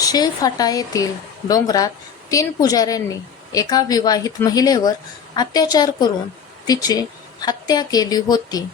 शेळफाटा येथील डोंगरात 3 पुजाऱ्यांनी एका विवाहित महिलेवर अत्याचार करून तिची हत्या केली होती.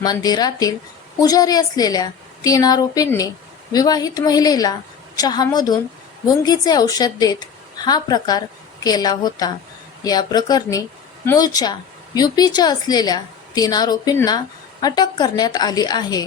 मंदिरातील पुजारी असलेल्या 3 आरोपींनी विवाहित महिलेला चहामधून गुंगीचे औषध देत हा प्रकार केला होता. या प्रकरणी मूळच्या यूपीच्या असलेल्या 3 आरोपींना अटक करण्यात आली आहे.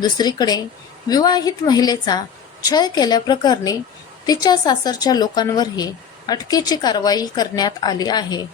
दुसरीकडे विवाहित महिलेचा छळ केल्याप्रकरणी तिच्या सासरच्या लोकांवरही अटकेची कारवाई करण्यात आली आहे.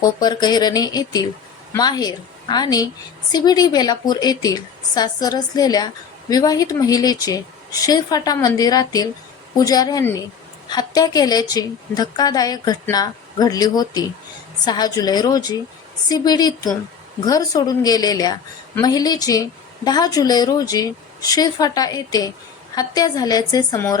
कोपरकैरणे येथील माहेर आणि सीबीडी बेलापूर येथील सासर असलेल्या विवाहित महिलेची शेळफाटा मंदिरातील पुजाऱ्यांनी हत्या केल्याची धक्कादायक घटना घडली होती. 6 जुलै रोजी सीबीडीतून घर सोडून गेलेल्या महिलेची 10 जुलै रोजी शेळफाटा येथे हत्या झाल्याचे समोर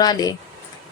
आले.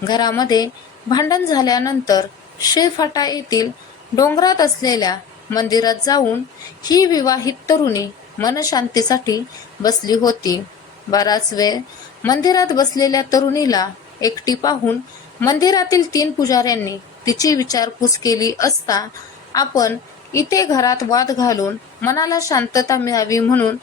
घरामध्ये भांडण झाल्यानंतर शेळफाटा येथील डोंगरात असलेल्या मंदिरात जाऊन ही विवाहित तरुणी मनशांतीसाठी बसली होती. बराच वेळ मंदिरात बसलेल्या तरुणीला एकटी पाहून मंदिरातील 3 पुजाऱ्यांनी तिची विचारपूस केली असता आपण इथे घरात वाद घालून मनाला शांतता मिळावी म्हणून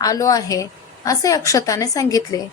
आलो आहे, असे अक्षताने सांगितले.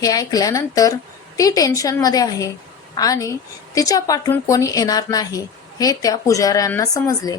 हे ऐकल्यानंतर ती टेन्शनमध्ये आहे आणि तिच्या पाठून कोणी येणार नाही हे त्या पुजाऱ्यांना समजले.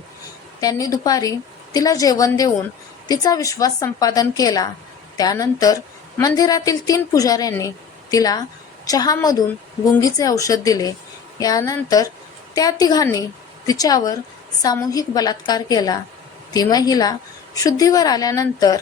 त्यांनी दुपारी तिला जेवण देऊन तिचा विश्वास संपादन केला. त्यानंतर मंदिरातील 3 पुजाऱ्यांनी तिला चहामधून गुंगीचे औषध दिले. यानंतर त्या तिघांनी तिच्यावर सामूहिक बलात्कार केला. ती महिला शुद्धीवर आल्यानंतर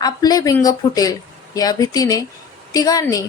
आपले बिंग फुटेल या भीतीने तिघांनी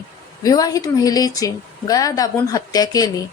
विवाहित महिलेची गळा दाबून हत्या केली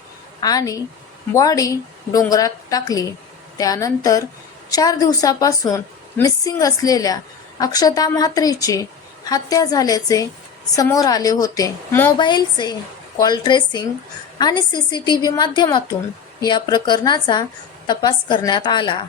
आणि बॉडी डोंगरात टाकली. त्यानंतर 4 दिवसापासून मिसिंग असलेल्या अक्षता म्हात्रेची हत्या झाल्याचे समोर आले होते. मोबाईलचे कॉल ट्रेसिंग आणि सीसीटीव्ही माध्यमातून या प्रकरणाचा तपास करण्यात आला.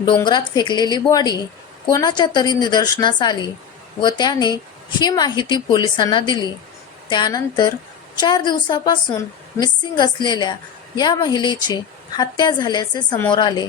डोंगरात फेकलेली बॉडी कोणाच्या तरी निदर्शनास आली व त्याने ही माहिती पोलिसांना दिली. त्यानंतर 4 दिवसापासून मिसिंग असलेल्या या महिलेची हत्या झाल्याचे समोर आले.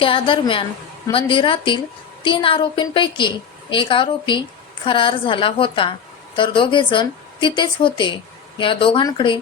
त्या दरम्यान मंदिरातील 3 आरोपींपैकी एक आरोपी फरार झाला होता, तर 2 जण तिथेच होते. या दोघांकडे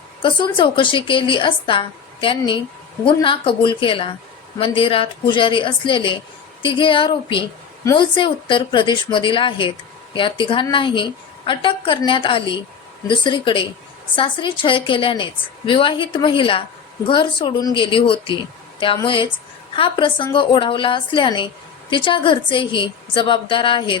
कसून चौकशी केली असता त्यांनी गुन्हा कबूल केला. मंदिरात पुजारी असलेले 3 आरोपी मूळचे उत्तर प्रदेशमधील आहेत. या तिघांनाही अटक करण्यात आली. दुसरीकडे सासरी छळ केल्यानेच विवाहित महिला घर सोडून गेली होती. त्यामुळेच हा प्रसंग ओढावला असल्याने तिच्या घरचेही जबाबदार आहेत,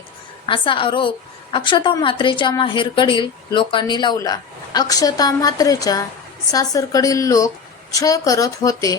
असा आरोप अक्षता म्हात्रेच्या माहेरकडील लोकांनी लावला. अक्षता म्हात्रेच्या सासरकडील लोक छळ करत होते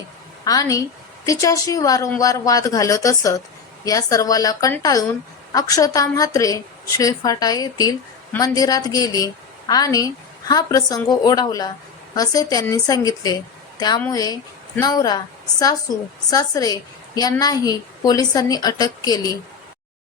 आणि तिच्याशी वारंवार वाद घालत असत. या सर्वाला कंटाळून अक्षता म्हात्रे शेळफाटा येथील मंदिरात गेली आणि हा प्रसंग ओढावला, असे त्यांनी सांगितले. त्यामुळे नवरा, सासू, सासरे यांनाही पोलिसांनी अटक केली.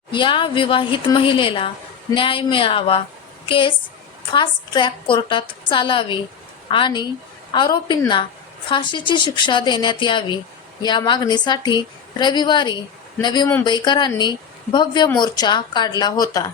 या विवाहित महिलेला न्याय मिळावा, केस फास्ट ट्रॅक कोर्टात चालावी आणि आरोपींना फाशीची शिक्षा देण्यात यावी, या मागणीसाठी रविवारी नवी मुंबईकरांनी भव्य मोर्चा काढला होता.